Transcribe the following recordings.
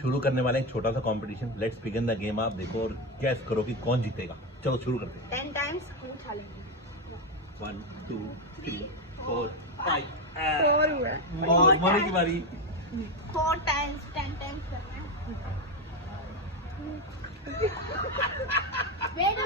शुरू करने वाले एक छोटा सा competition. Let's begin the game. आप देखो और गैस करो कि कौन जीतेगा। चलो शुरू करते हैं। 10 टाइम्स हम उछालेंगे। 1 2 3 4 5 4 हुआ। मोनी की बारी। 4 टाइम्स 10 टाइम्स करना है। वेट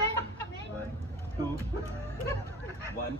1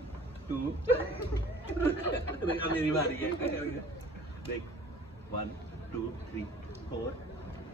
2 देखा मेरी बारी है। देख 1 2 3 4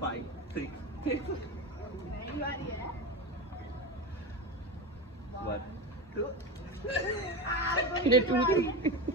5 6 मेरी बारी है। 1 2 ये 2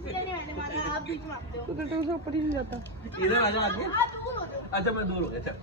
मैंने मारा, आप बीच में आते हो। तो 2 से ऊपर ही नहीं जाता। इधर आ जा आगे। आप दूर हो जाओ। अच्छा मैं दूर हो गया। चल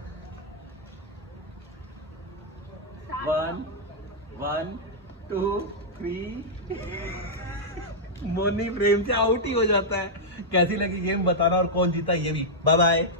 1 2 3 मोनी फ्रेम से आउट ही हो जाता है। कैसी लगी गेम बताना और कौन जीता ये भी। Bye bye.